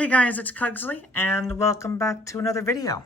Hey guys, it's Cugsley, and welcome back to another video.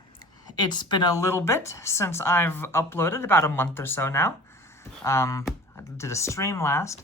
It's been a little bit since I've uploaded, about a month or so now. I did a stream last,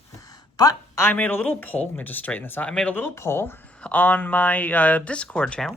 but I made a little poll. Let me just straighten this out. I made a little poll on my Discord channel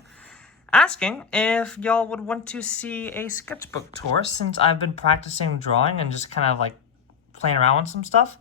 asking if y'all would want to see a sketchbook tour since I've been practicing drawing and just kind of like playing around with some stuff.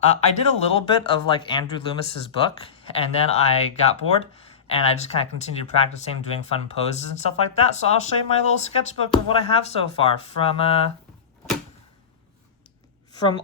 I did a little bit of like Andrew Loomis's book, and then I got bored. And I just kind of continued practicing, doing fun poses and stuff like that. So I'll show you my little sketchbook of what I have so far from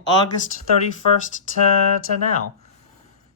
August 31st to now.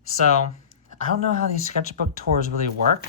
So I don't know how these sketchbook tours really work,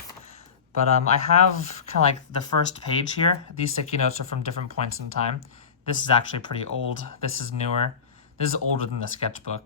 but I have kind of like the first page here. These sticky notes are from different points in time. This is actually pretty old. This is newer. This is older than the sketchbook.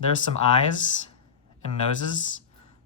There's some eyes and noses.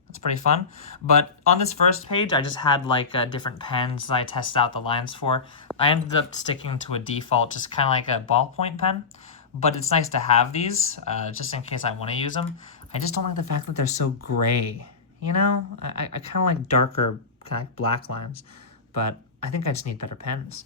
It's pretty fun. But on this first page, I just had like different pens that I tested out the lines for. I ended up sticking to a default, just kind of like a ballpoint pen. But it's nice to have these, just in case I want to use them. I just don't like the fact that they're so gray. You know? I kind of like darker, kind of like black lines. But I think I just need better pens.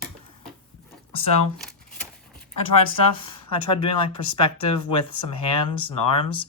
So, I tried stuff. I tried doing like perspective with some hands and arms.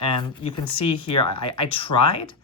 And you can see here, I tried,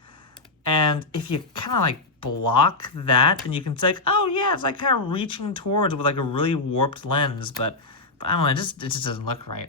and if you kind of like block that, then you can say, like, oh yeah, it's like kind of reaching towards with like a really warped lens, but I don't know, it just doesn't look right.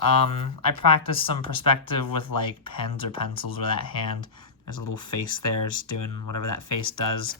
I practiced some perspective with like pens or pencils or that hand. There's a little face there, just doing whatever that face does.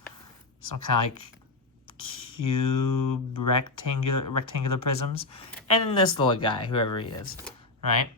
Some kind of like cube rectangular prisms, and then this little guy, whoever he is, right?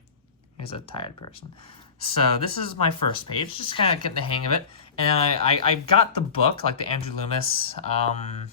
He's a tired person. So this is my first page, just kind of getting the hang of it. And I got the book, like the Andrew Loomis, I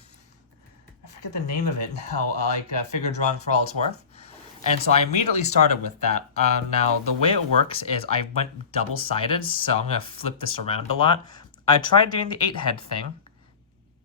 forget the name of it now, Figure Drawing for All It's Worth. And so I immediately started with that. Now, the way it works is I went double-sided, so I'm going to flip this around a lot. I tried doing the 8-head thing,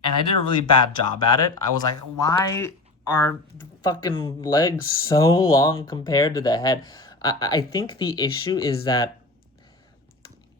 and I did a really bad job at it. I was like, why are the fucking legs so long compared to the head? I think the issue is that,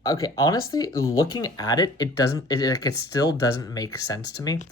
okay, honestly, looking at it, it still doesn't make sense to me.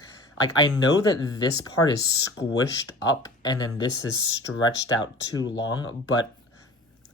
Like, I know that this part is squished up and then this is stretched out too long, but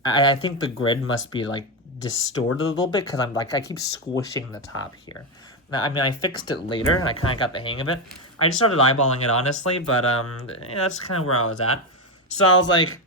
I think the grid must be, like, distorted a little bit because I keep squishing the top here. Now, I mean, I fixed it later and I kind of got the hang of it. I just started eyeballing it, honestly, but yeah, that's kind of where I was at. So I was like,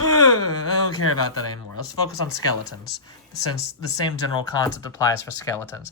I don't care about that anymore. Let's focus on skeletons, since the same general concept applies for skeletons.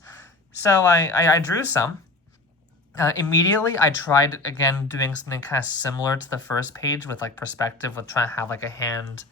So I drew some. Immediately, I tried, again, doing something kind of similar to the first page with, like, perspective, with trying to have, like, a hand,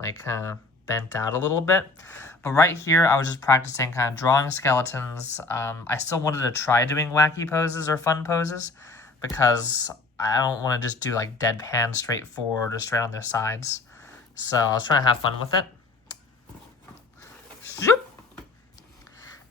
like, kind of bent out a little bit. But right here, I was just practicing kind of drawing skeletons. I still wanted to try doing wacky poses or fun poses, because I don't want to just do, like, deadpan straight forward or straight on their sides. So I was trying to have fun with it.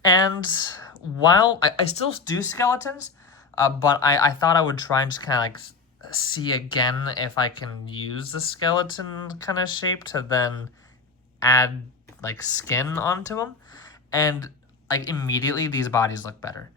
And while I still do skeletons, but I thought I would try and just kind of like see again if I can use the skeleton kind of shape to then add like skin onto them. And like immediately these bodies look better.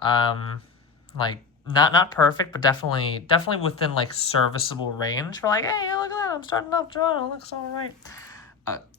Like not perfect, but definitely within like serviceable range for like, hey, look at that, I'm starting off drawing, it looks all right.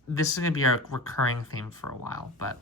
This is gonna be a recurring theme for a while, but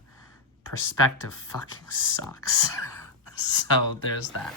perspective fucking sucks. So there's that.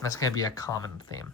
That's gonna be a common theme.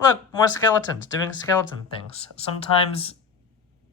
Look, more skeletons, doing skeleton things. Sometimes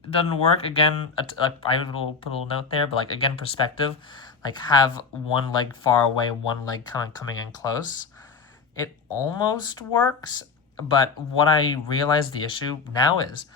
it doesn't work. Again, I will put a little note there, but like again, perspective, like have one leg far away, one leg coming in close. It almost works, but what I realize the issue now is,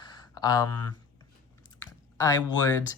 I would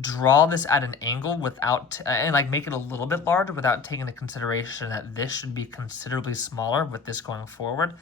draw this at an angle without, and like make it a little bit larger without taking into consideration that this should be considerably smaller with this going forward,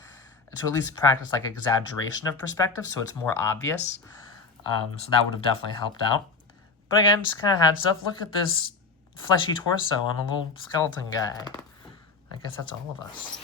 to at least practice like exaggeration of perspective so it's more obvious. So that would have definitely helped out. But again, just kind of had stuff. Look at this fleshy torso on a little skeleton guy. I guess that's all of us.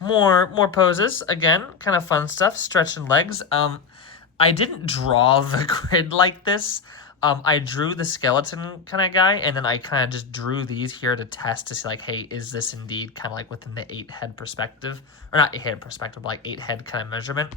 More poses. Again, kind of fun stuff. Stretching legs. I didn't draw the grid like this. I drew the skeleton kind of guy, and then I kind of just drew these here to test to see, like, hey, is this indeed kind of like within the 8-head perspective? Or not 8-head perspective, but like 8-head kind of measurement.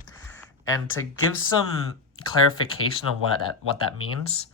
And to give some clarification on what that means,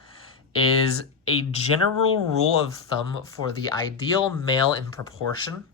is a general rule of thumb for the ideal male in proportion,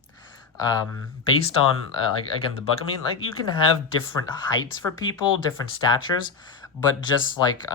based on, like, again, the book. I mean, like, you can have different heights for people, different statures, but just like,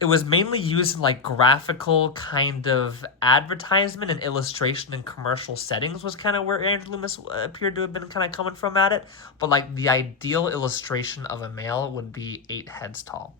it was mainly used in like graphical kind of advertisement and illustration and commercial settings was kind of where Andrew Loomis appeared to have been kind of coming from at it. But like the ideal illustration of a male would be 8 heads tall.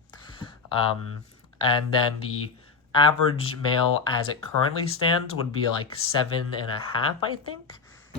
And then the average male as it currently stands would be like 7.5, I think,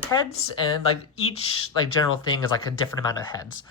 heads. And like each like general thing is like a different amount of heads.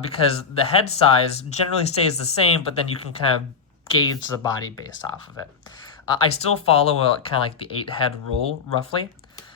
Because the head size generally stays the same, but then you can kind of gauge the body based off of it. I still follow kind of like the 8-head rule, roughly.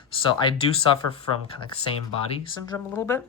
So I do suffer from kind of same body syndrome a little bit.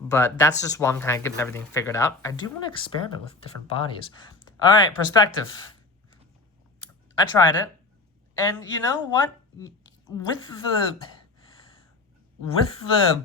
But that's just while I'm kind of getting everything figured out. I do want to experiment with different bodies. All right, perspective. I tried it. And you know what? With the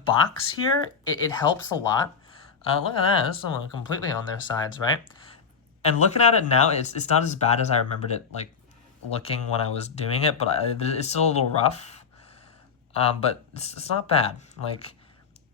box here, it helps a lot. Look at that. This is completely on their sides, right? And looking at it now, it's not as bad as I remembered it, like, looking when I was doing it, but it's still a little rough. But it's not bad. Like,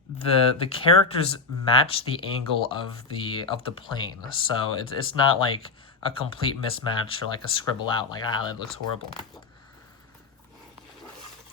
the characters match the angle of the plane, so it's not like a complete mismatch or like a scribble out, like, that looks horrible.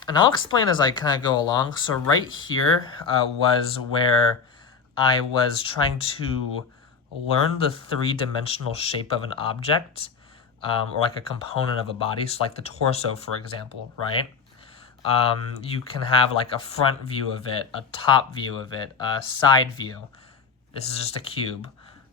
And I'll explain as I kind of go along. So right here was where I was trying to learn the 3-dimensional shape of an object, or like a component of a body. So like the torso, for example, right? You can have like a front view of it, a top view of it, a side view. This is just a cube.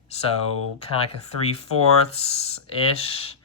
So kind of like a 3/4-ish.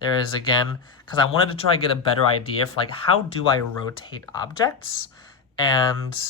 There is, again, because I wanted to try to get a better idea for like how do I rotate objects and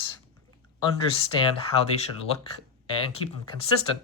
understand how they should look and keep them consistent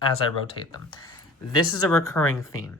as I rotate them. This is a recurring theme.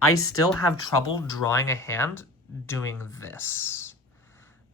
I still have trouble drawing a hand doing this.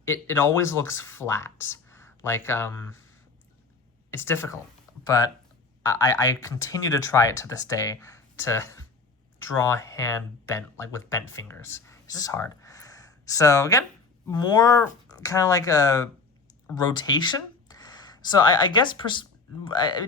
It always looks flat. Like, it's difficult. But I continue to try it to this day to draw a hand bent, like with bent fingers. It's just hard. So again, more kind of like a rotation. So I guess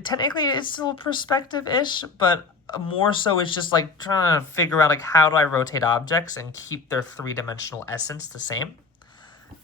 technically it's still perspective-ish, but more so it's just like trying to figure out like how do I rotate objects and keep their 3-dimensional essence the same.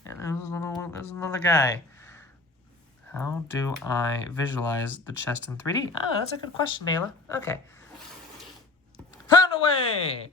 And there's another guy. How do I visualize the chest in 3D? Oh, that's a good question, Nayla. Okay. Found a way!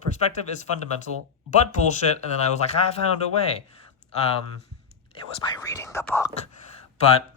Perspective is fundamental, but bullshit. And then I was like, I found a way. It was by reading the book. But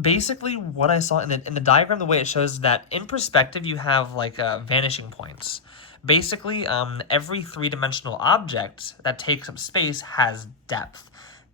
basically what I saw in the diagram, the way it shows that in perspective, you have like vanishing points. Basically, every 3-dimensional object that takes up space has depth.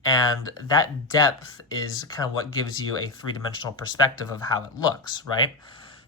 And that depth is kind of what gives you a 3-dimensional perspective of how it looks, right?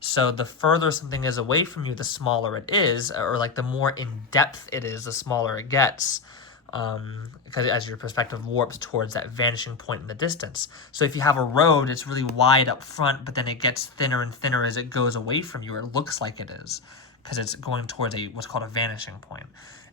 So the further something is away from you, the smaller it is, or like the more in depth it is, the smaller it gets, because as your perspective warps towards that vanishing point in the distance. So if you have a road, it's really wide up front, but then it gets thinner and thinner as it goes away from you, or it looks like it is, because it's going towards what's called a vanishing point.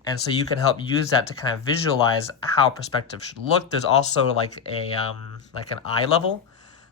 And so you can help use that to kind of visualize how perspective should look. There's also like like an eye level.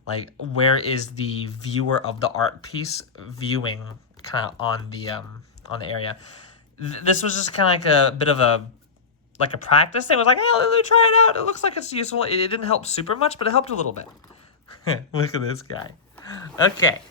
Like, where is the viewer of the art piece viewing kind of on the area? This was just kind of like a bit of a practice thing. It was like, hey, let me try it out. It looks like it's useful. It didn't help super much, but it helped a little bit. Look at this guy. Okay.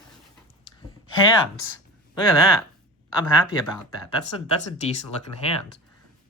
Hand. Look at that. I'm happy about that. That's a decent looking hand.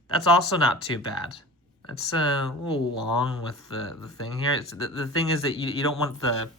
That's also not too bad. It's a little long with the thing here. The thing is that you don't want the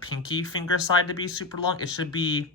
pinky finger side to be super long. It should be,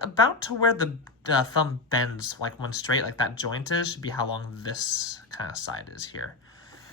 about to where the thumb bends, like one straight, like that joint is, should be how long this kind of side is here.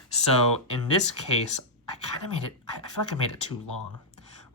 So in this case, I kind of made it, I feel like I made it too long.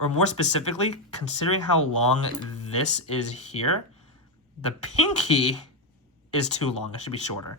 Or more specifically, considering how long this is here, the pinky is too long. It should be shorter.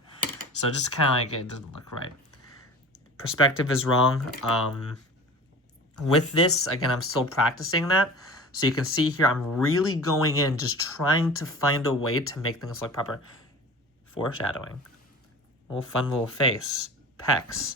So just kind of like, it doesn't look right. Perspective is wrong. With this, again, I'm still practicing that. So you can see here, I'm really going in, just trying to find a way to make things look proper. Foreshadowing. Little fun little face. Pecs.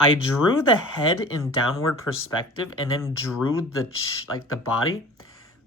I drew the head in downward perspective and then drew the body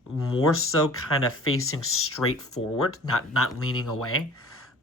more so kind of facing straight forward, not leaning away.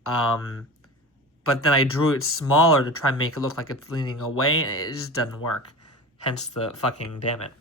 But then I drew it smaller to try and make it look like it's leaning away, and it just doesn't work. Hence the fucking damn it.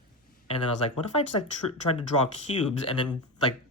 And then I was like, what if I just like tried to draw cubes and then like,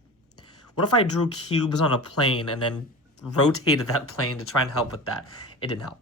what if I drew cubes on a plane and then rotated that plane to try and help with that? It didn't help.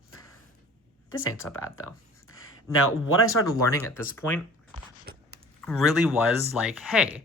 This ain't so bad though. Now, what I started learning at this point really was like, hey,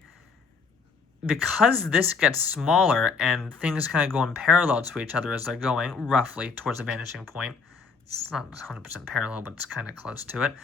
because this gets smaller and things kind of go in parallel to each other as they're going, roughly towards the vanishing point. It's not 100% parallel, but it's kind of close to it.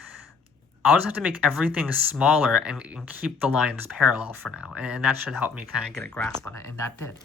I'll just have to make everything smaller and keep the lines parallel for now. And that should help me kind of get a grasp on it. And that did.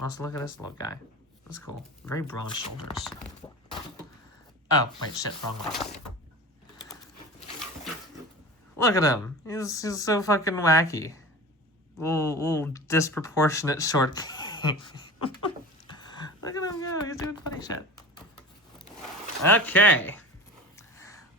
Also, look at this little guy. That's cool. Very broad shoulders. Oh, wait, shit, wrong one. Look at him. He's so fucking wacky. Little disproportionate short king. Look at him go. He's doing funny shit. Okay.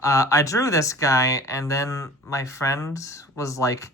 I drew this guy, and then my friend was like,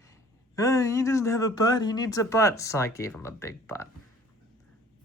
oh, he doesn't have a butt, he needs a butt. So I gave him a big butt.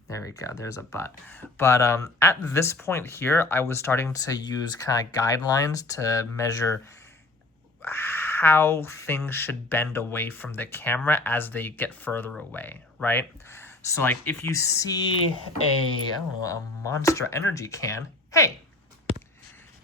There we go, there's a butt. But at this point here, I was starting to use kind of guidelines to measure how things should bend away from the camera as they get further away, right? So like if you see a Monster Energy can, hey,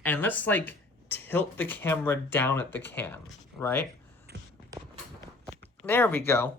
and let's like tilt the camera down at the can, right? There we go.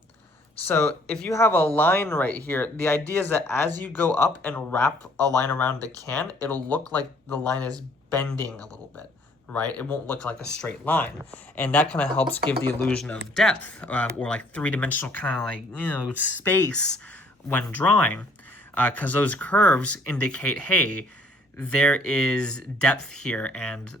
So if you have a line right here, the idea is that as you go up and wrap a line around the can, it'll look like the line is bending a little bit, right? It won't look like a straight line. And that kind of helps give the illusion of depth or like three-dimensional kind of like, you know, space when drawing. Because those curves indicate, hey, there is depth here and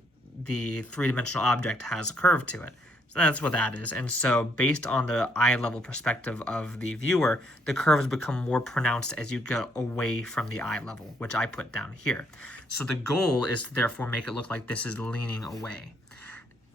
the three-dimensional object has a curve to it. So that's what that is. And so based on the eye level perspective of the viewer, the curves become more pronounced as you go away from the eye level, which I put down here. So the goal is to therefore make it look like this is leaning away.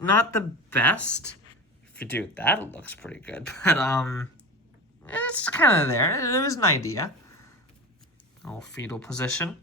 Not the best. If you do that, it looks pretty good. But it's kind of there. It was an idea. Little fetal position.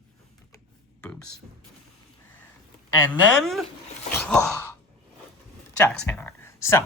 Boobs. And then Jack's fan art. So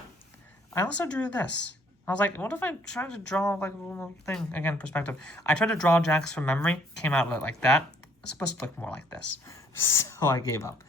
I also drew this. I was like, what if I tried to draw like a little thing? Again, perspective. I tried to draw Jax from memory. Came out like that. It's supposed to look more like this. So I gave up.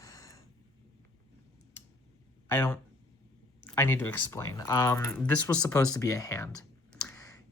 I need to explain. This was supposed to be a hand.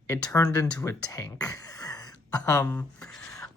It turned into a tank.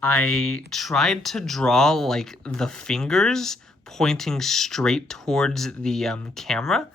I tried to draw like the fingers pointing straight towards the camera,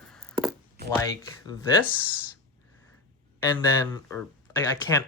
like this, and then I can't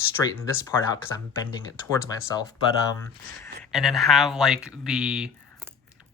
straighten this part out because I'm bending it towards myself, but and then have like the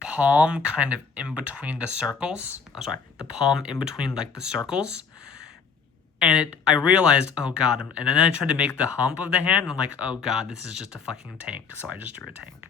palm kind of in between the circles. The palm in between like the circles. And I realized, oh god, and then I tried to make the hump of the hand, and I'm like, oh god, this is just a fucking tank. So I just drew a tank.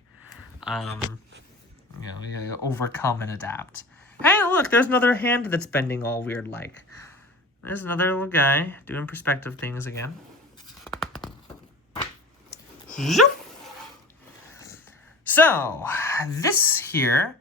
You know, you gotta overcome and adapt. Hey, look, there's another hand that's bending all weird like. There's another little guy doing perspective things again. Zoop! So, this here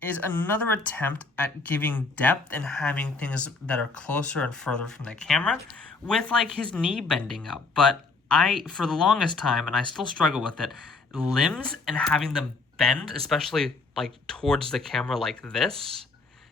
is another attempt at giving depth and having things that are closer and further from the camera with like his knee bending up. But for the longest time, and I still struggle with it, limbs and having them bend, especially like towards the camera like this,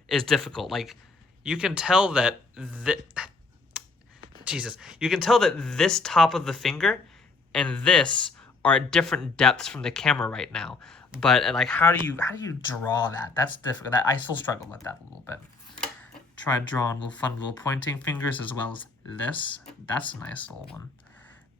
is difficult. Like you can tell that you can tell that this top of the finger and this are at different depths from the camera right now. But like, how do you draw that? That's difficult. I still struggle with that a little bit. Tried drawing little fun little pointing fingers as well as this. That's a nice little one.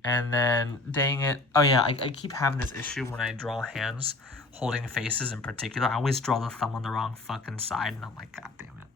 And then, dang it. Oh yeah, I keep having this issue when I draw hands holding faces in particular. I always draw the thumb on the wrong fucking side, and I'm like, God damn it.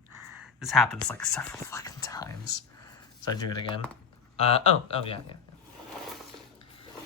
This happens like several fucking times. So I do it again. Oh yeah.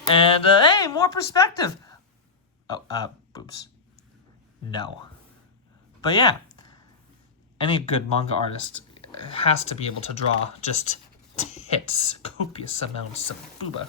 And, hey, more perspective. Oh, boobs. No. But yeah, any good manga artist has to be able to draw just tits, copious amounts of booba.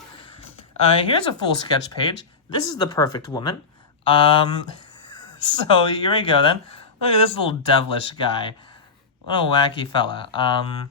Here's a full sketch page. This is the perfect woman. So here we go then. Look at this little devilish guy. What a wacky fella.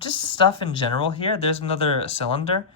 Just stuff in general here. There's another cylinder,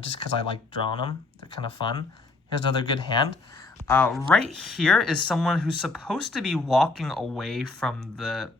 just because I like drawing them. They're kind of fun. Here's another good hand. Right here is someone who's supposed to be walking away from the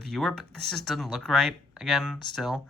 viewer, but this just doesn't look right again still.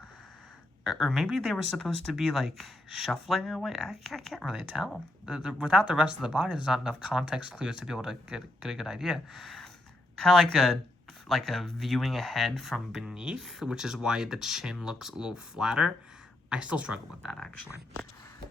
Or maybe they were supposed to be like shuffling away. I can't really tell. Without the rest of the body, there's not enough context clues to be able to get a good idea. Kind of like a viewing ahead from beneath, which is why the chin looks a little flatter. I still struggle with that actually.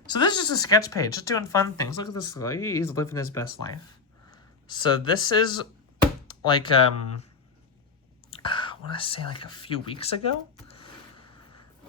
So this is just a sketch page, just doing fun things. Look at this guy, he's living his best life. So this is like, I want to say like a few weeks ago.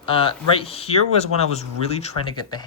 Right here was when I was really trying to get the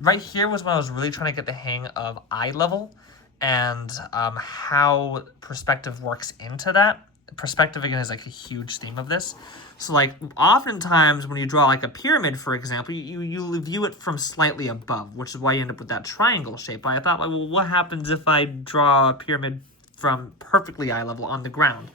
Right here was when I was really trying to get the hang of eye level and how perspective works into that. Perspective, again, is like a huge theme of this. So, like, oftentimes when you draw like a pyramid, for example, you view it from slightly above, which is why you end up with that triangle shape. But I thought, like, well, what happens if I draw a pyramid from perfectly eye level on the ground?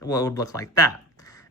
Well, it would look like that.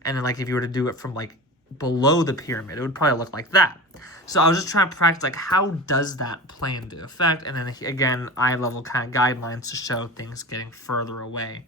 And then, like, if you were to do it from, like, below the pyramid, it would probably look like that. So I was just trying to practice, like, how does that play into effect? And then, again, eye level kind of guidelines to show things getting further away.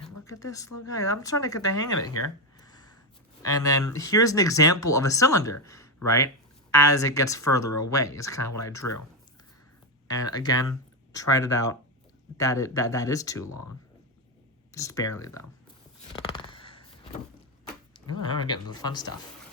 And look at this little guy. I'm trying to get the hang of it here. And then here's an example of a cylinder, right? As it gets further away is kind of what I drew. And again, tried it out. That is too long. Just barely, though. Oh, now we're getting to the fun stuff.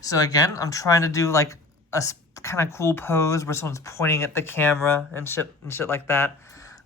So again, I'm trying to do like a kind of cool pose where someone's pointing at the camera and shit like that.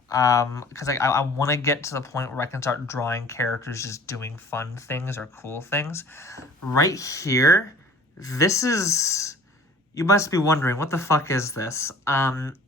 Because I want to get to the point where I can start drawing characters just doing fun things or cool things. Right here, this is... You must be wondering, what the fuck is this?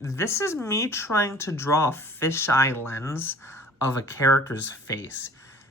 This is me trying to draw a fisheye lens of a character's face.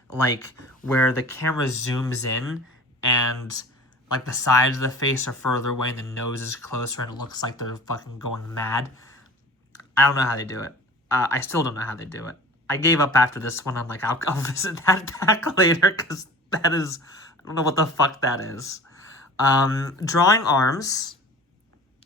Like, where the camera zooms in and, like, the sides of the face are further away and the nose is closer and it looks like they're fucking going mad. I don't know how they do it. I still don't know how they do it. I gave up after this one. I'm like, I'll visit that back later because that is... I don't know what the fuck that is. Drawing arms...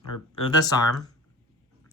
Or this arm.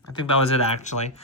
I think that was it, actually.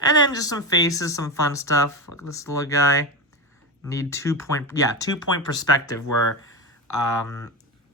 And then just some faces, some fun stuff. Look at this little guy. Need 2-point perspective where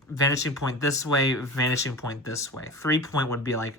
vanishing point this way, vanishing point this way. 3-point would be like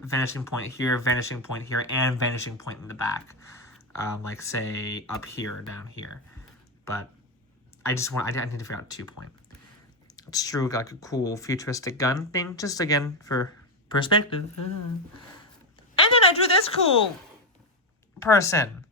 vanishing point here, and vanishing point in the back. Like, say, up here or down here. But I need to figure out 2-point. It's true, got like a cool futuristic gun thing. Just, again, for... perspective. And then I drew this cool person.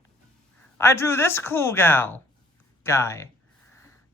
I drew this cool guy.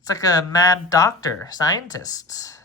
It's like a mad doctor, scientist.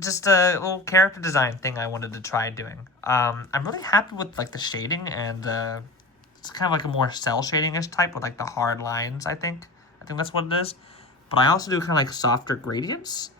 Just a little character design thing I wanted to try doing. I'm really happy with like the shading and it's kind of like a more cell shading-ish type with like the hard lines, I think. I think that's what it is. But I also do kind of like softer gradients.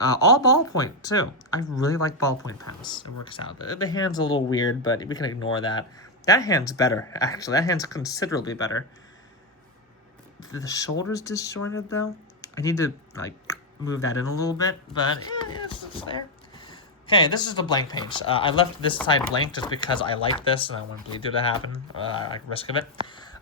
All ballpoint, too. I really like ballpoint pens. It works out. The hand's a little weird, but we can ignore that. That hand's better, actually. That hand's considerably better. The shoulder's disjointed, though. I need to, like, move that in a little bit, but yeah, it's there. Okay, this is the blank page. I left this side blank just because I like this and I want bleed through to happen. I like the risk of it.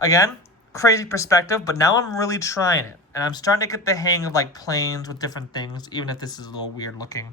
Again, crazy perspective, but now I'm really trying it. And I'm starting to get the hang of, like, planes with different things, even if this is a little weird looking.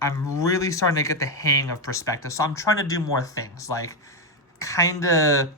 I'm really starting to get the hang of perspective. So I'm trying to do more things, like, kind of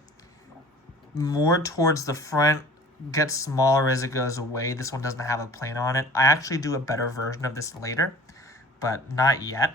more towards the front, gets smaller as it goes away. This one doesn't have a plane on it. I actually do a better version of this later, but not yet.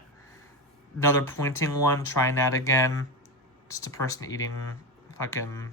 Another pointing one, trying that again. Just a person eating fucking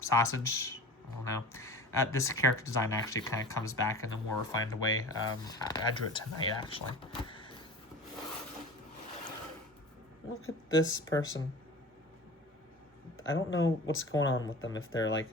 sausage. I don't know. This character design actually kind of comes back in a more refined way. I drew it tonight, actually. Look at this person. I don't know what's going on with them, if they're like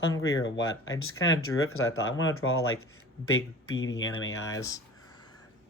hungry or what. I just kind of drew it because I thought I want to draw like big beady anime eyes.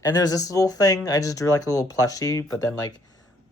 And there's this little thing, I just drew like a little plushie, but then like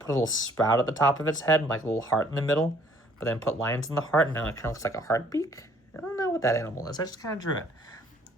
put a little sprout at the top of its head and like a little heart in the middle, but then put lines in the heart, and now it kind of looks like a heart beak. I don't know what that animal is. I just kind of drew it.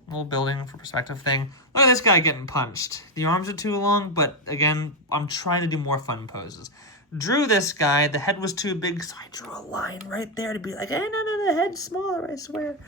A little building for perspective thing. Look at this guy getting punched. The arms are too long, but again, I'm trying to do more fun poses. Drew this guy. The head was too big, so I drew a line right there to be like, hey, no, the head's smaller, I swear.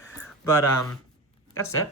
But that's it.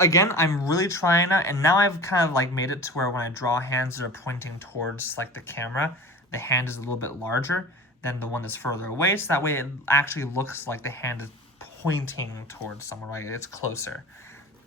Again, I'm really trying to, and now I've kind of like made it to where when I draw hands that are pointing towards like the camera, the hand is a little bit larger than the one that's further away, so that way it actually looks like the hand is pointing towards somewhere, right? It's closer.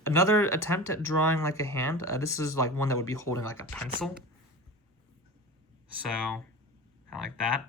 Another attempt at drawing like a hand. This is like one that would be holding like a pencil. So, kind of like that.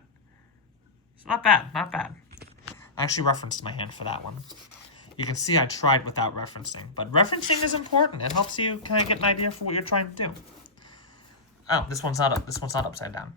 It's not bad, not bad. I actually referenced my hand for that one. You can see I tried without referencing, but referencing is important. It helps you kind of get an idea for what you're trying to do. Oh, this one's not up. This one's not upside down.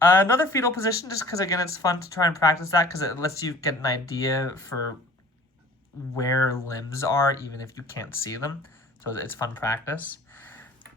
Another fetal position, just because again it's fun to try and practice that, because it lets you get an idea for where limbs are, even if you can't see them. So it's fun practice.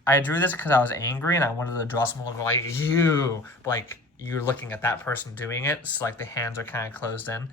I drew this because I was angry and I wanted to draw someone looking like you, like you're looking at that person doing it. So like the hands are kind of closed in.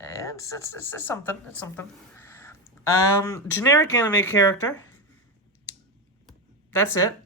It's something. It's something. Generic anime character. That's it.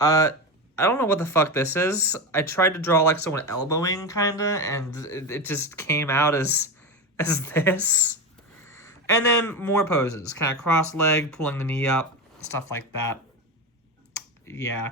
I don't know what the fuck this is. I tried to draw like someone elbowing kinda, and it just came out as this. And then more poses, kind of cross leg, pulling the knee up, stuff like that. Yeah.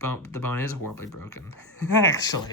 The bone is horribly broken. Actually,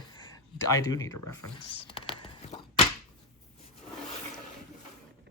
I do need a reference.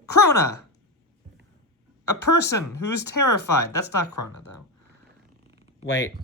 Krona! A person who's terrified. That's not Krona, though. Wait,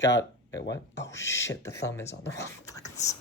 what? Oh shit, the thumb is on the wrong fucking side.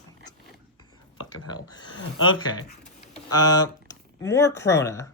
Fucking hell. Okay. More Krona.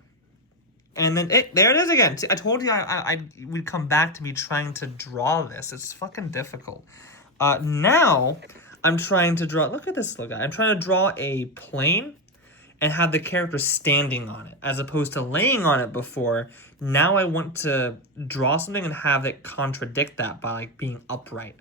And then there it is again. I told you I would come back to me trying to draw this. It's fucking difficult. Now I'm trying to draw, look at this little guy. I'm trying to draw a plane and have the character standing on it, as opposed to laying on it before. Now I want to draw something and have it contradict that by like being upright.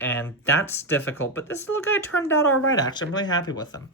And that's difficult, but this little guy turned out all right, actually. I'm really happy with him.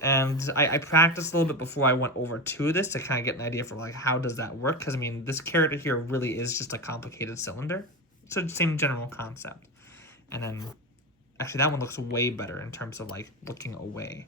And I practiced a little bit before I went over to this to kind of get an idea for like how does that work, because I mean this character here really is just a complicated cylinder. So same general concept. And then actually that one looks way better in terms of like looking away.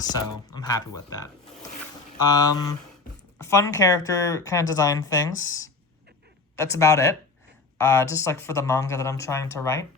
So I'm happy with that. Fun character kind of design things. That's about it. Just like for the manga that I'm trying to write.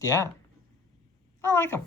Yeah. I like them.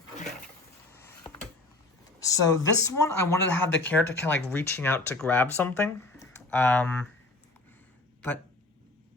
So this one, I wanted to have the character kind of like reaching out to grab something. But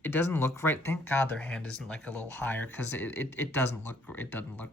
it doesn't look right. Thank God their hand isn't like a little higher, because it doesn't look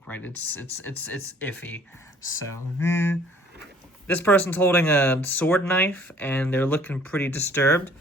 right. It's iffy. So this person's holding a sword knife and they're looking pretty disturbed.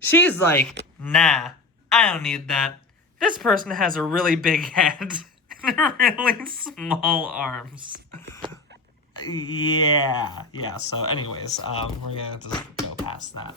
She's like, nah, I don't need that. This person has a really big head and really small arms. Yeah. So anyways, we're gonna just go past that.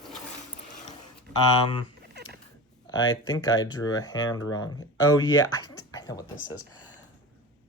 I think I drew a hand wrong. Oh yeah, I know what this is.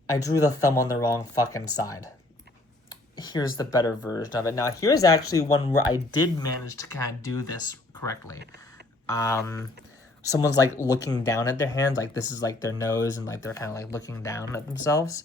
I drew the thumb on the wrong fucking side. Here's the better version of it. Now here's actually one where I did manage to kind of do this correctly. Someone's like looking down at their hands, like this is like their nose, and like they're kind of like looking down at themselves.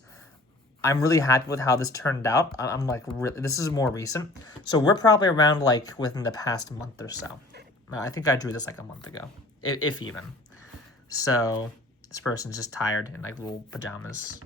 I'm really happy with how this turned out. I'm like, this is more recent. So we're probably around like within the past month or so. I think I drew this like a month ago, if even. So This person's just tired in like little pajamas.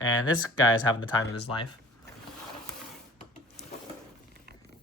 And this guy's having the time of his life.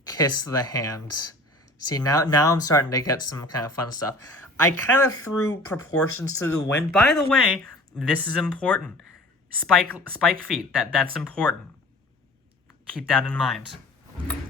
Kiss the hand. See, now I'm starting to get some kind of fun stuff. I kind of threw proportions to the wind. By the way, this is important. Spike feet, that's important. Keep that in mind.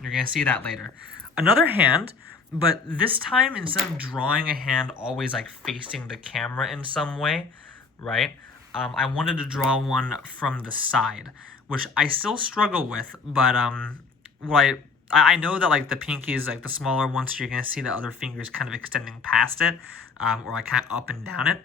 You're going to see that later. Another hand, but this time instead of drawing a hand always like facing the camera in some way, right? I wanted to draw one from the side, which I still struggle with, but I know that like the pinkies, like the smaller ones, you're going to see the other fingers kind of extending past it, or like kind of up and down it.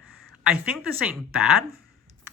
I think this ain't bad,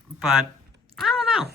but I don't know.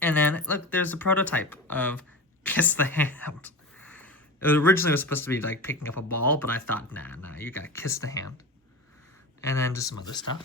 And then, look, there's a prototype of Kiss the Hand. It originally was supposed to be like picking up a ball, but I thought, nah, you gotta kiss the hand. And then just some other stuff.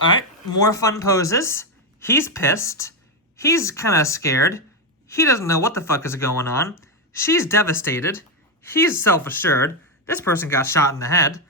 Alright, more fun poses. He's pissed. He's kind of scared. He doesn't know what the fuck is going on. She's devastated. He's self-assured. This person got shot in the head.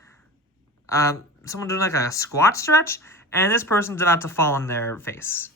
Someone doing like a squat stretch, and this person's about to fall on their face.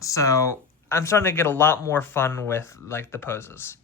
So I'm starting to get a lot more fun with like the poses.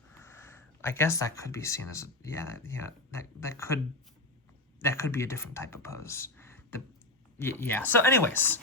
I guess that could be seen as that could be a different type of pose. So anyways,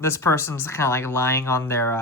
this person's kind of like lying on their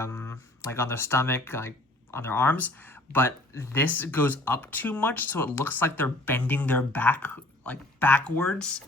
like on their stomach, like on their arms, but this goes up too much, so it looks like they're bending their back like backwards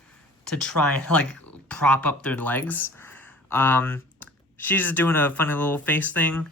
to try and like prop up their legs. She's just doing a funny little face thing.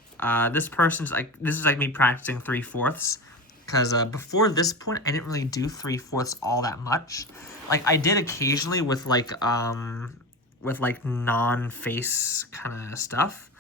This is like me practicing 3/4, because before this point I didn't really do 3/4 all that much. Like I did occasionally with like non-face kind of stuff,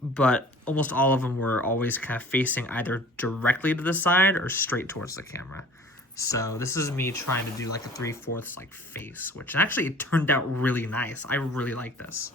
but almost all of them were always kind of facing either directly to the side or straight towards the camera. So this is me trying to do like a 3/4 like face, which actually it turned out really nice. I really like this.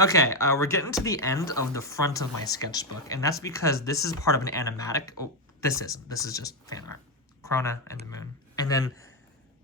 Okay, we're getting to the end of the front of my sketchbook, and that's because this is part of an animatic. Oh, this isn't. This is just fan art. Krona and the moon. And then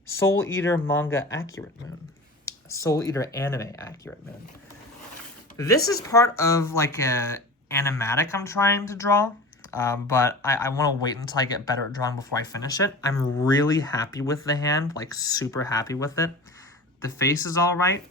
Soul Eater manga accurate moon. Soul Eater anime accurate moon. This is part of like a animatic I'm trying to draw, but I want to wait until I get better at drawing before I finish it. I'm really happy with the hand, like super happy with it. The face is all right.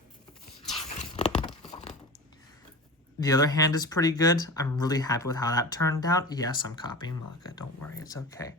The other hand is pretty good. I'm really happy with how that turned out. Yes, I'm copying manga. Don't worry, it's okay.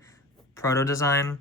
Proto design,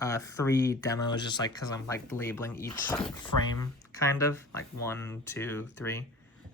3 demos, just like because I'm like labeling each frame, kind of like 1, 2, 3.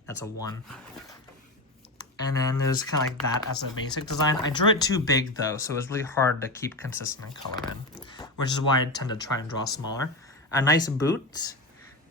That's a 1. And then there's kind of like that as a basic design. I drew it too big though, so it was really hard to keep consistent in color in, which is why I tend to try and draw smaller. A nice boot,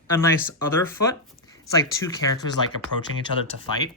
a nice other foot. It's like 2 characters like approaching each other to fight.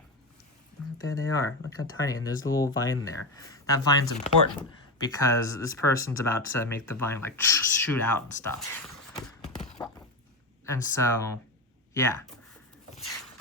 There they are. Look how tiny. And there's a little vine there. That vine's important because this person's about to make the vine like shoot out and stuff. And so, yeah.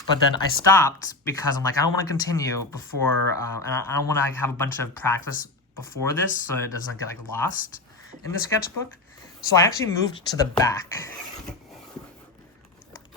But then I stopped because I'm like, I don't want to continue before, and I don't want to like, have a bunch of practice before this so it doesn't get like lost in the sketchbook. So I actually moved to the back.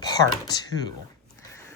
Part 2.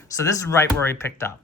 So this is right where we picked up.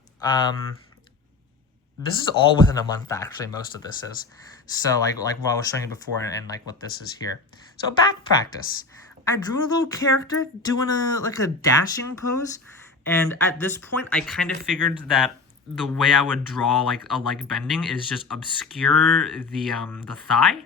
This is all within a month, actually, most of this is. So like what I was showing you before and like what this is here. So back practice. I drew a little character doing a dashing pose. And at this point, I kind of figured that the way I would draw like a leg bending is just obscure the thigh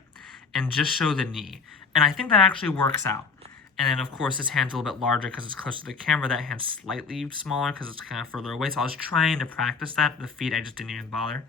and just show the knee. And I think that actually works out. And then, of course, this hand's a little bit larger because it's close to the camera. That hand's slightly smaller because it's kind of further away. So I was trying to practice that. The feet, I just didn't even bother.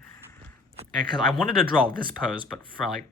And because I wanted to draw this pose, but for like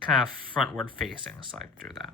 kind of frontward facing. So I drew that.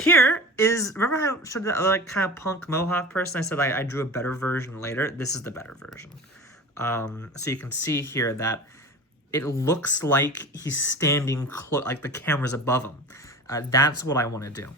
Here is, remember how I showed the other like kind of punk mohawk person? I said I drew a better version later. This is the better version. So you can see here that it looks like he's standing like the camera's above him. That's what I want to do.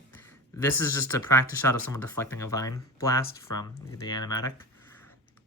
This is just a practice shot of someone deflecting a vine blast from the animatic.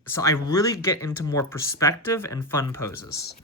So I really get into more perspective and fun poses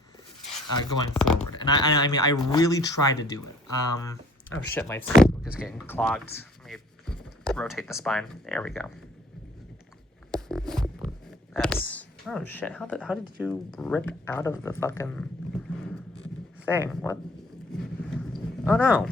going forward. And I mean, I really try to do it. Oh shit, my sketchbook is getting clogged. Let me rotate the spine. There we go. That's... Oh shit, how did you rip out of the fucking thing? What? Oh no.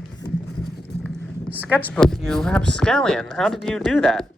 Sketchbook, you rapscallion. How did you do that?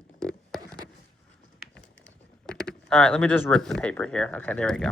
Alright, let me just rip the paper here. Okay, there we go.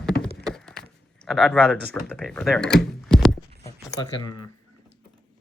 I'd rather just rip the paper. There we go. The fucking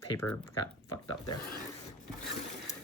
paper got fucked up there.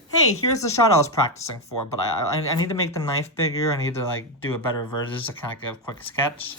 Hey, here's the shot I was practicing for, but I need to make the knife bigger. I need to, like, do a better version just to kind of give a quick sketch.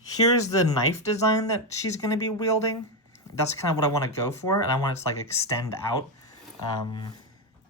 Here's the knife design that she's going to be wielding. That's kind of what I want to go for, and I want it to, like, extend out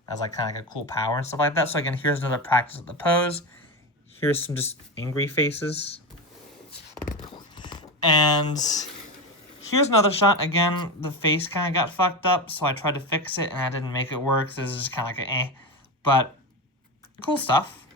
as, like, kind of like a cool power and stuff like that. So, again, here's another practice of the pose. Here's some just angry faces. And here's another shot. Again, the face kind of got fucked up, so I tried to fix it, and I didn't make it work, so this is just kind of like an but cool stuff.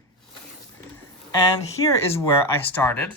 And here is where I started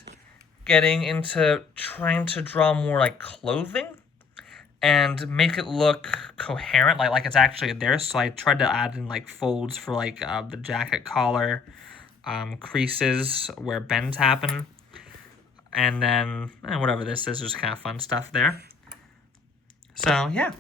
getting into trying to draw more like clothing and make it look coherent, like it's actually there. So I tried to add in like folds for like the jacket collar, creases where bends happen, and then whatever this is, just kind of fun stuff there. So yeah,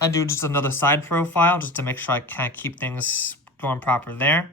I do just another side profile just to make sure I kind of keep things going proper there.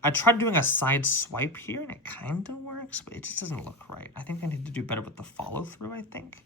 I tried doing a side swipe here, and it kind of works, but it just doesn't look right. I think I need to do better with the follow-through, I think.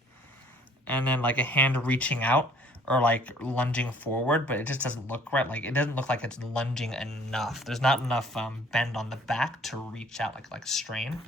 And then, like, a hand reaching out or, like, lunging forward, but it just doesn't look right. Like, it doesn't look like it's lunging enough. There's not enough bend on the back to reach out, like strain,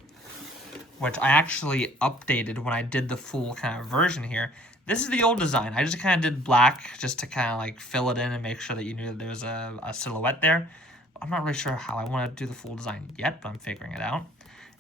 which I actually updated when I did the full kind of version here. This is the old design. I just kind of did black just to kind of, like, fill it in and make sure that you knew that there was a silhouette there. I'm not really sure how I want to do the full design yet, but I'm figuring it out.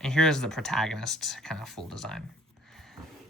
And here's the protagonist kind of full design,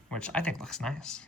which I think looks nice.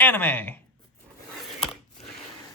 Anime.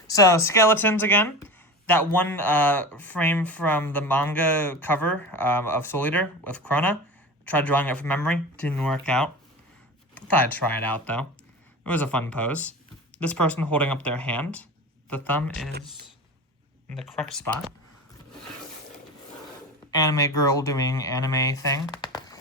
So skeletons again. That one frame from the manga cover of Soul Eater with Krona. Tried drawing it from memory. Didn't work out. Thought I'd try it out though. It was a fun pose. This person holding up their hand. The thumb is in the correct spot. Anime girl doing anime thing.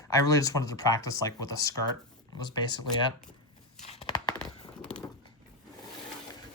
I really just wanted to practice like with a skirt. Was basically it.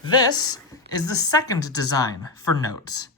This is the second design for notes.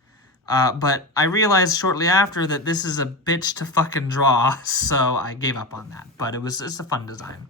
But I realized shortly after that this is a bitch to fucking draw, so I gave up on that. But it's a fun design.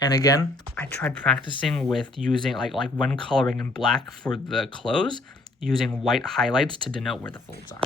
And again, I tried practicing with using, like when coloring in black for the clothes, using white highlights to denote where the folds are.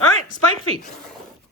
All right, spike feet.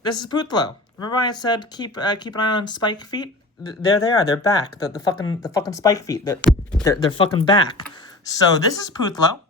This is Putlo. Remember I said keep an eye on spike feet? There they are. They're back. The fucking spike feet. They're fucking back. So this is Putlo,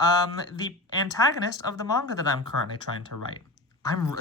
the antagonist of the manga that I'm currently trying to write.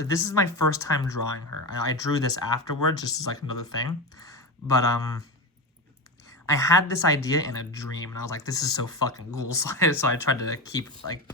This is my first time drawing her. I drew this afterwards, just as like another thing. But I had this idea in a dream, and I was like, this is so fucking cool. So I tried to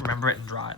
remember it and draw it.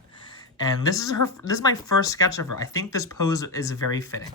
And this is my first sketch of her. I think this pose is very fitting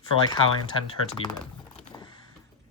for like how I intend her to be written.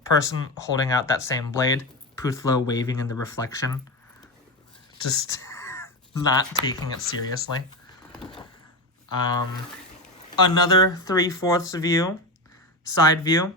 Person holding out that same blade, Puthlo waving in the reflection. Just not taking it seriously. Another 3/4 view, side view.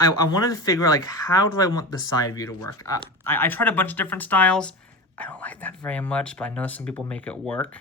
I wanted to figure out, like, how do I want the side view to work? I tried a bunch of different styles. I don't like that very much, but I know some people make it work.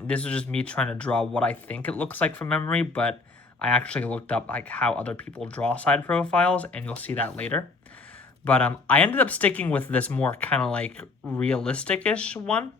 This is just me trying to draw what I think it looks like from memory, but I actually looked up, like, how other people draw side profiles, and you'll see that later. But I ended up sticking with this more kind of, like, realistic-ish one.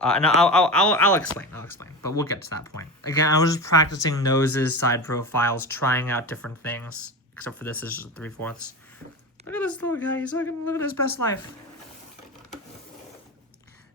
And I'll explain, but we'll get to that point. Again, I was just practicing noses, side profiles, trying out different things. Except for this is just 3/4. Look at this little guy. He's fucking living his best life.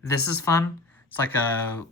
This is fun. It's like a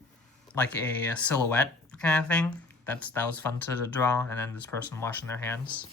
silhouette kind of thing. That was fun to draw. And then this person washing their hands.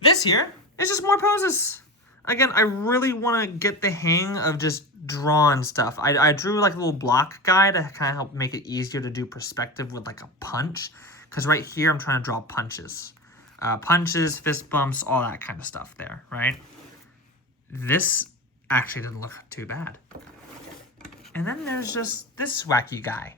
This here is just more poses. Again, I really want to get the hang of just drawing stuff. I drew like a little block guy to kind of help make it easier to do perspective with like a punch. Because right here, I'm trying to draw punches. Punches, fist bumps, all that kind of stuff there, right? This actually didn't look too bad. And then there's just this wacky guy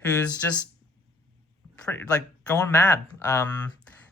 who's just pretty, like, going mad.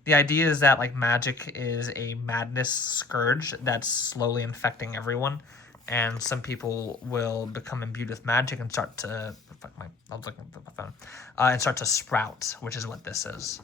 The idea is that, like, magic is a madness scourge that's slowly infecting everyone. And some people will become imbued with magic and start to... I was looking at my phone. And start to sprout, which is what this is.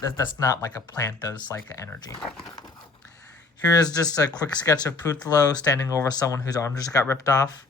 That's not like a plant, though. It's like energy. Here is just a quick sketch of Puthlo standing over someone whose arm just got ripped off.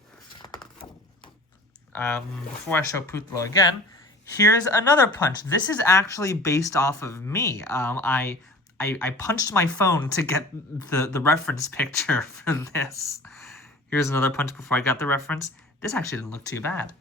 Before I show Puthlo again, here's another punch. This is actually based off of me. I punched my phone to get the reference picture for this. Here's another punch before I got the reference. This actually didn't look too bad.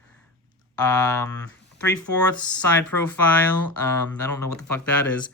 3/4 side profile. I don't know what the fuck that is.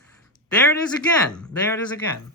There it is again. There it is again.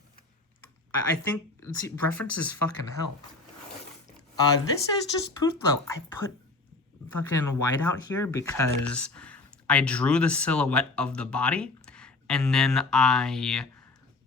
I think, see, references fucking help. This is just Puthlo. I put fucking white out here because I drew the silhouette of the body, and then I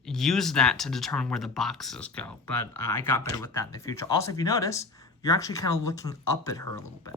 used that to determine where the boxes go. But I got better with that in the future. Also, if you notice, you're actually kind of looking up at her a little bit.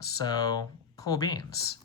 So, cool beans.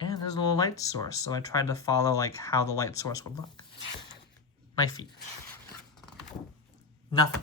And there's a little light source. So I tried to follow, like, how the light source would look. My feet. Nothing.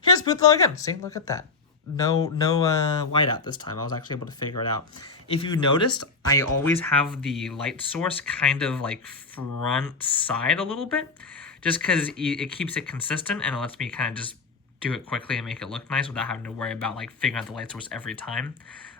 Here's Puthlo again. See, look at that. No whiteout this time. I was actually able to figure it out. If you noticed, I always have the light source kind of like front side a little bit, just because it keeps it consistent and it lets me kind of just do it quickly and make it look nice without having to worry about like figuring out the light source every time.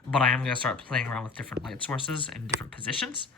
But I am going to start playing around with different light sources in different positions.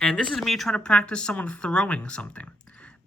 And this is me trying to practice someone throwing something.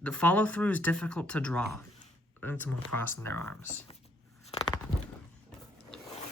The follow through is difficult to draw. And someone crossing their arms.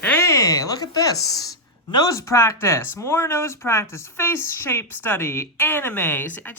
Hey, look at this. Nose practice. More nose practice. Face shape study. Anime. See, I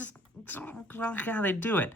don't like how they do it.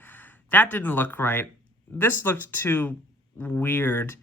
That didn't look right. This looked too weird.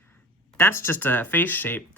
That's just a face shape.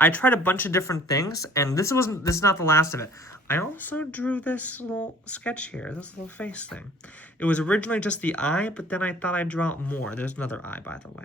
I tried a bunch of different things, and this is not the last of it. I also drew this little sketch here, this little face thing. It was originally just the eye, but then I thought I'd draw out more. There's another eye, by the way.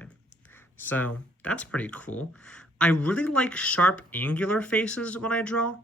So that's pretty cool. I really like sharp angular faces when I draw.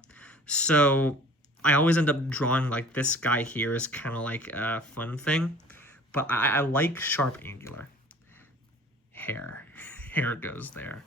So I always end up drawing like this guy here is kind of like a fun thing. But I like sharp angular. Hair. Hair goes there.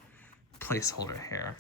Placeholder hair.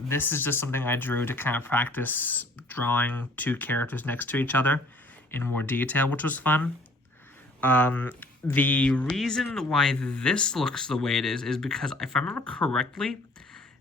This is just something I drew to kind of practice drawing two characters next to each other in more detail, which was fun. The reason why this looks the way it is because if I remember correctly,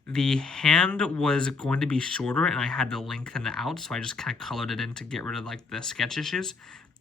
the hand was going to be shorter and I had to lengthen it out, so I just kind of colored it in to get rid of like the sketch issues.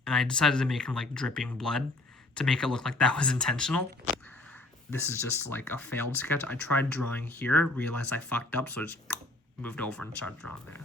And I decided to make him like dripping blood to make it look like that was intentional. This is just like a failed sketch. I tried drawing here, realized I fucked up, so I just moved over and started drawing there.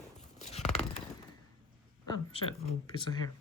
Oh, shit, a little piece of hair.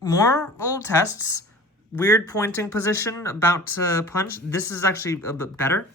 More little tests. Weird pointing position, about to punch. This is actually a bit better.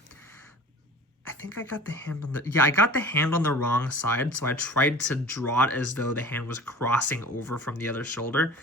I think I got the hand on the... Yeah, I got the hand on the wrong side, so I tried to draw it as though the hand was crossing over from the other shoulder.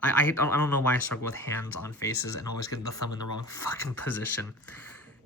I don't know why I struggle with hands on faces and always getting the thumb in the wrong fucking position.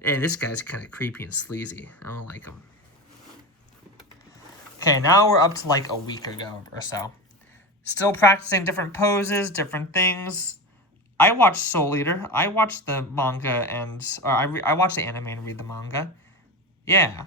Hey, this guy's kind of creepy and sleazy. I don't like him. Okay, now we're up to like a week ago or so. Still practicing different poses, different things. I watched Soul Eater. I watched the manga and... Or I watched the anime and read the manga. Yeah.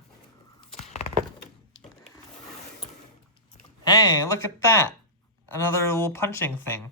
Hey, look at that. Another little punching thing.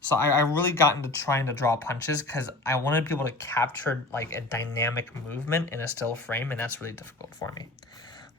So I really got into trying to draw punches because I wanted people to capture like a dynamic movement in a still frame, and that's really difficult for me.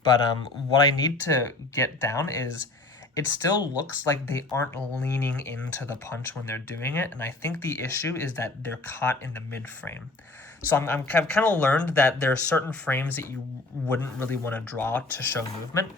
But what I need to get down is it still looks like they aren't leaning into the punch when they're doing it, and I think the issue is that they're caught in the mid frame. So I've kind of learned that there are certain frames that you wouldn't really want to draw to show movement,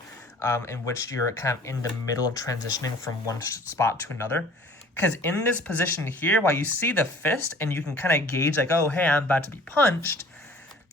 in which you're kind of in the middle of transitioning from one spot to another. Because in this position here, while you see the fist and you can kind of gauge like, oh, hey, I'm about to be punched,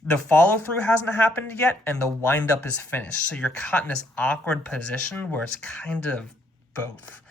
the follow-through hasn't happened yet, and the wind-up is finished. So you're caught in this awkward position where it's kind of both.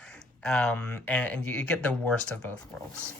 And you get the worst of both worlds.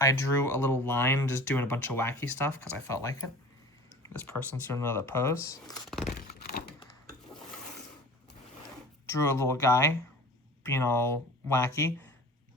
I drew a little line just doing a bunch of wacky stuff because I felt like it. This person's doing another pose. Drew a little guy being all wacky.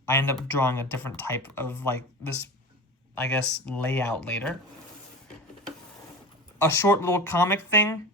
I end up drawing a different type of like this, I guess, layout later. A short little comic thing.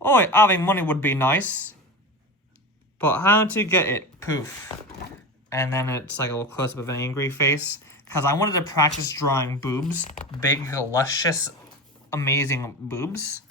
Oh, having money would be nice. But how to get it? Poof. And then it's like a little close-up of an angry face. Because I wanted to practice drawing boobs. Big, luscious, amazing boobs.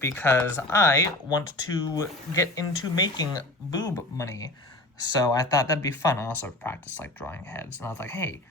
Because I want to get into making boob money. So I thought that'd be fun. I also practiced like drawing heads. And I was like, hey,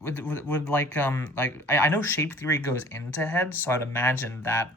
would like I know shape theory goes into heads, so I'd imagine that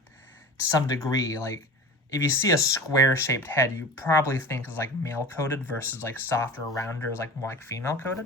to some degree, like if you see a square shaped head, you probably think is like male coded versus like softer, rounder, like more like female coded.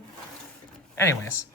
Anyways,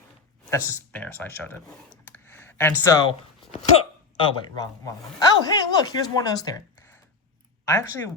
that's just there, so I showed it. And so, oh wait, wrong one. Oh hey, look, here's more nose theory. I actually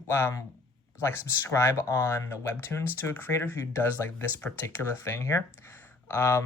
like subscribe on Webtoons to a creator who does like this particular thing here.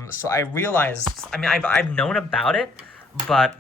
So I realized, I mean, I've known about it, but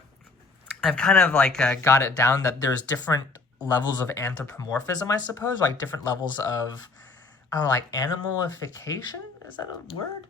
I've kind of like got it down that there's different levels of anthropomorphism, I suppose, like different levels of, I don't know, like animalification? Is that a word?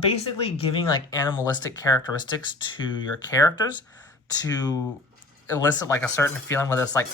Basically giving like animalistic characteristics to your characters to elicit like a certain feeling, whether it's like,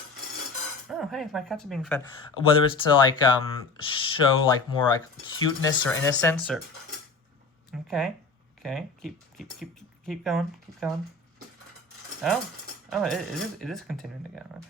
oh, hey, my cats are being fed. Whether it's to like show like more like cuteness or innocence or... Okay, keep going. Oh, it is continuing to go. Okay.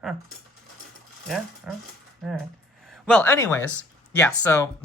Huh. Yeah. Oh, all right. Well, anyways, yeah. So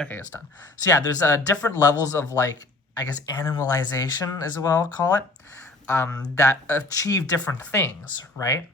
okay, it's done. So yeah, there's different levels of like, I guess, animalization is what I'll call it, that achieve different things, right?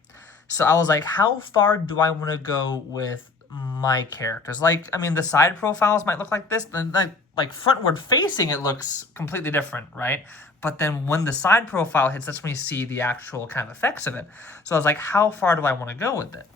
So I was like, how far do I want to go with my characters? Like, I mean, the side profiles might look like this, but like frontward facing, it looks completely different, right? But then when the side profile hits, that's when you see the actual kind of effects of it. So I was like, how far do I want to go with it?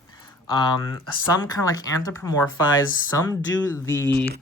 Some kind of like anthropomorphize, some do the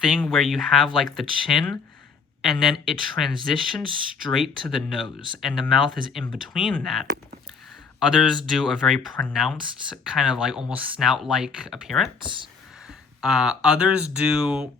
thing where you have like the chin and then it transitions straight to the nose and the mouth is in between that. Others do a very pronounced kind of like almost snout-like appearance. Others do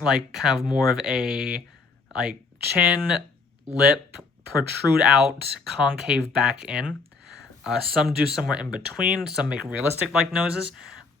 like kind of more of a like chin, lip, protrude out, concave back in. Some do somewhere in between. Some make realistic like noses.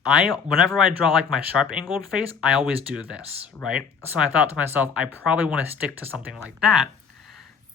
Whenever I draw like my sharp angled face, I always do this, right? So I thought to myself, I probably want to stick to something like that.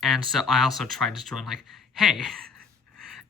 And so I also tried just drawing like, hey,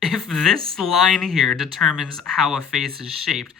if this line here determines how a face is shaped,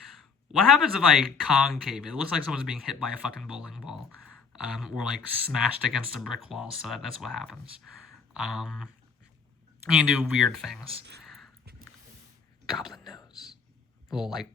what happens if I concave it? It looks like someone's being hit by a fucking bowling ball, or like smashed against a brick wall. So that's what happens. You can do weird things. Goblin nose, a little like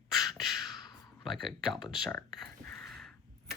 a goblin shark,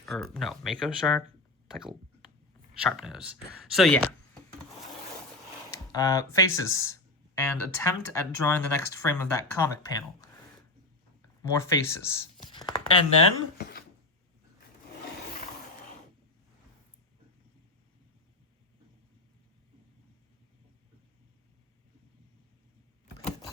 or no, mako shark, like a sharp nose. So yeah, faces. And attempt at drawing the next frame of that comic panel. More faces. And then...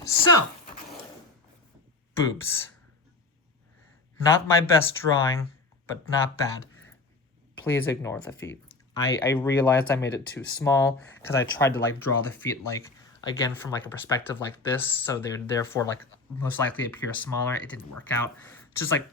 So, boobs. Not my best drawing, but not bad. Please ignore the feet. I realized I made it too small because I tried to like draw the feet like, again, from like a perspective like this, so they're therefore like most likely appear smaller. It didn't work out. Just like,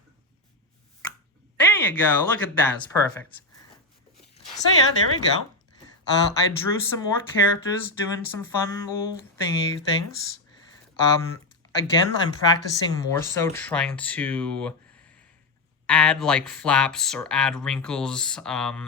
there you go. Look at that. It's perfect. So yeah, there we go. I drew some more characters doing some fun little thingy things. Again, I'm practicing more so trying to add like flaps or add wrinkles,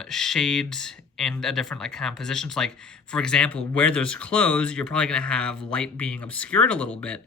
shade in a different like kind of positions. Like, for example, where there's clothes, you're probably going to have light being obscured a little bit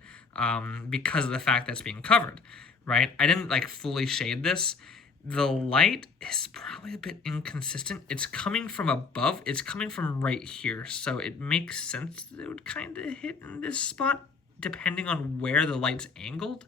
because of the fact that it's being covered, right? I didn't like fully shade this. The light is probably a bit inconsistent. It's coming from above. It's coming from right here. So it makes sense that it would kind of hit in this spot depending on where the light's angled.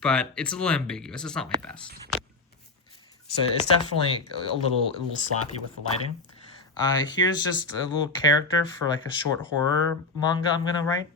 But it's a little ambiguous. It's not my best. So it's definitely a little sloppy with the lighting. Here's just a little character for like a short horror manga I'm gonna write.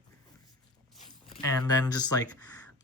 And then just like,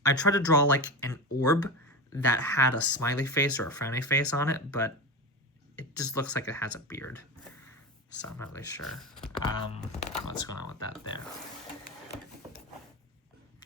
I tried to draw like an orb that had a smiley face or a frowny face on it, but it just looks like it has a beard. So I'm not really sure what's going on with that there.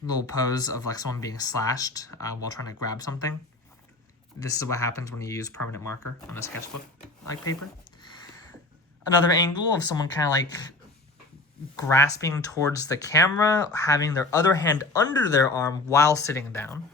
Little pose of like someone being slashed while trying to grab something. This is what happens when you use permanent marker on a sketchbook like paper. Another angle of someone kind of like grasping towards the camera, having their other hand under their arm while sitting down.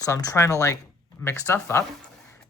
So I'm trying to like mix stuff up,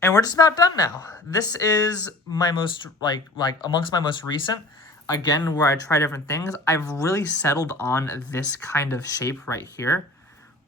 and we're just about done now. This is my most like amongst my most recent, again, where I try different things. I've really settled on this kind of shape right here,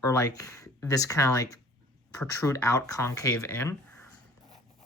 or like this kind of like protrude out, concave in,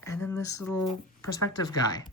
and then this little perspective guy.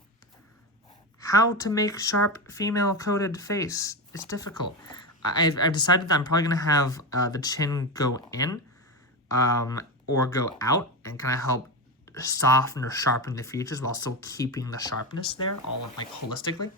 How to make sharp female coded face. It's difficult. I've decided that I'm probably gonna have the chin go in or go out and kind of help soften or sharpen the features while still keeping the sharpness there, all of like holistically.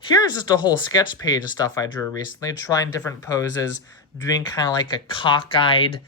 Here's just a whole sketch page of stuff I drew recently, trying different poses, doing kind of like a cockeyed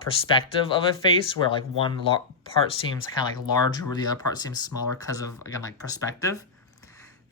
perspective of a face where like one part seems kind of like larger where the other part seems smaller because of, again, like perspective.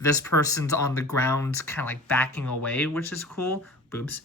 This person's on the ground kind of like backing away, which is cool. Boobs.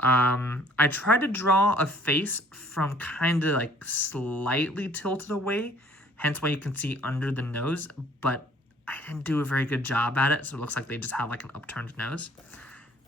I tried to draw a face from kind of like slightly tilted away, hence why you can see under the nose, but I didn't do a very good job at it, so it looks like they just have like an upturned nose.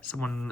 Someone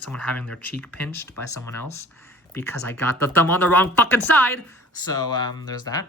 someone having their cheek pinched by someone else because I got the thumb on the wrong fucking side. So there's that.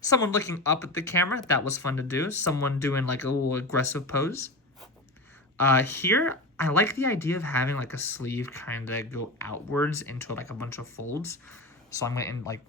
Someone looking up at the camera, that was fun to do. Someone doing like a little aggressive pose. Here, I like the idea of having like a sleeve kind of go outwards into like a bunch of folds. So I'm going to like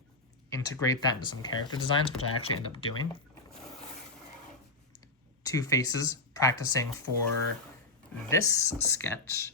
integrate that into some character designs, which I actually end up doing. Two faces practicing for this sketch,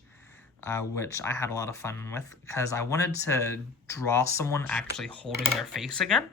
which I had a lot of fun with because I wanted to draw someone actually holding their face again.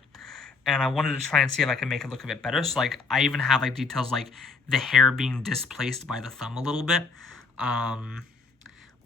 And I wanted to try and see if I could make it look a bit better. So like I even have like details like the hair being displaced by the thumb a little bit.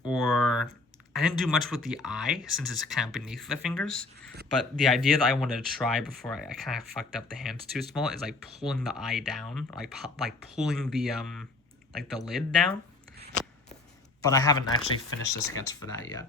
Or I didn't do much with the eye since it's kind of beneath the fingers. But the idea that I wanted to try before I kind of fucked up the hands too small is like pulling the eye down, like pulling the like the lid down. But I haven't actually finished the sketch for that yet.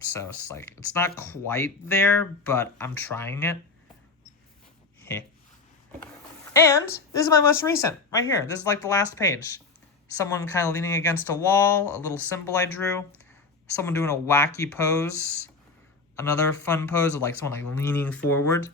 So it's like it's not quite there, but I'm trying it. And this is my most recent, right here. This is like the last page. Someone kind of leaning against a wall, a little symbol I drew. Someone doing a wacky pose. Another fun pose of like someone like leaning forward.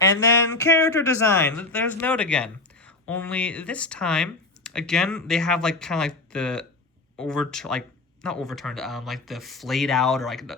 And then character design. There's Note again. Only this time, again, they have like kind of like the not overturned, like the flayed out or like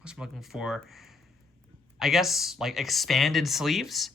what's I'm looking for? I guess like expanded sleeves.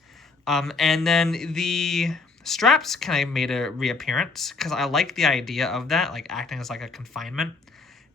And then the straps kind of made a reappearance because I like the idea of that, like acting as like a confinement.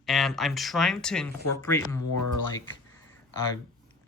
And I'm trying to incorporate more like, I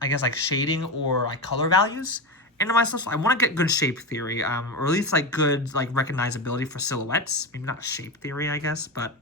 guess like shading or like color values into my stuff. So I want to get good shape theory, or at least like good like recognizability for silhouettes. Maybe not shape theory, I guess, but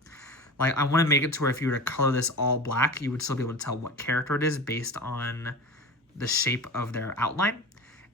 like I want to make it to where if you were to color this all black, you would still be able to tell what character it is based on the shape of their outline.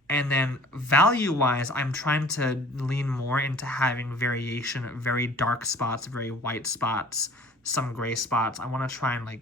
And then value-wise, I'm trying to lean more into having variation, very dark spots, very white spots, some gray spots. I want to try and like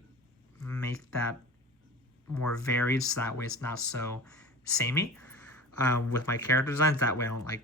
make that more varied so that way it's not so samey with my character designs. That way I don't like,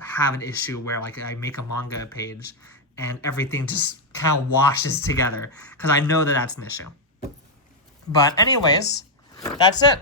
have an issue where like I make a manga page and everything just kind of washes together because I know that that's an issue. But anyways, that's it.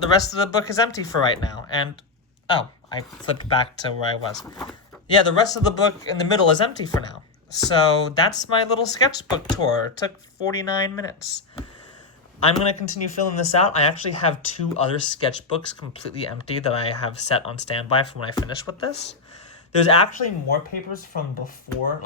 The rest of the book is empty for right now. And, oh, I flipped back to where I was. Yeah, the rest of the book in the middle is empty for now. So that's my little sketchbook tour. It took 49 minutes. I'm going to continue filling this out. I actually have 2 other sketchbooks completely empty that I have set on standby from when I finish with this. There's actually more papers from before,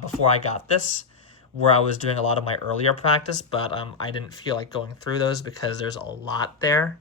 before I got this, where I was doing a lot of my earlier practice, but I didn't feel like going through those because there's a lot there.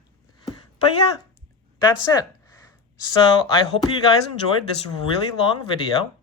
But yeah, that's it. So I hope you guys enjoyed this really long video.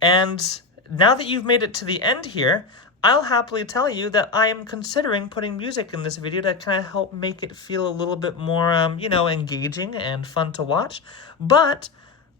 And now that you've made it to the end here, I'll happily tell you that I am considering putting music in this video to kind of help make it feel a little bit more, engaging and fun to watch. But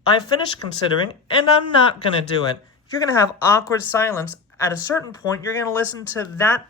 I finished considering, and I'm not going to do it. You're going to have awkward silence. At a certain point, you're going to listen to that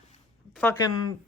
fucking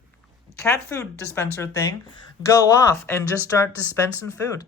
cat food dispenser thing go off and just start dispensing food.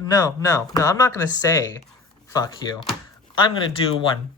No, I'm not going to say fuck you. I'm going to do one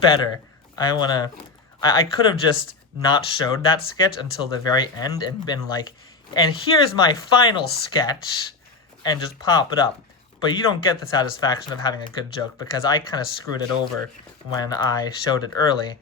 better. I could have just not showed that sketch until the very end and been like, and here's my final sketch, and just pop it up. But you don't get the satisfaction of having a good joke because I kind of screwed it over when I showed it early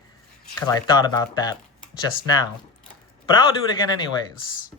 because I thought about that just now. But I'll do it again anyways.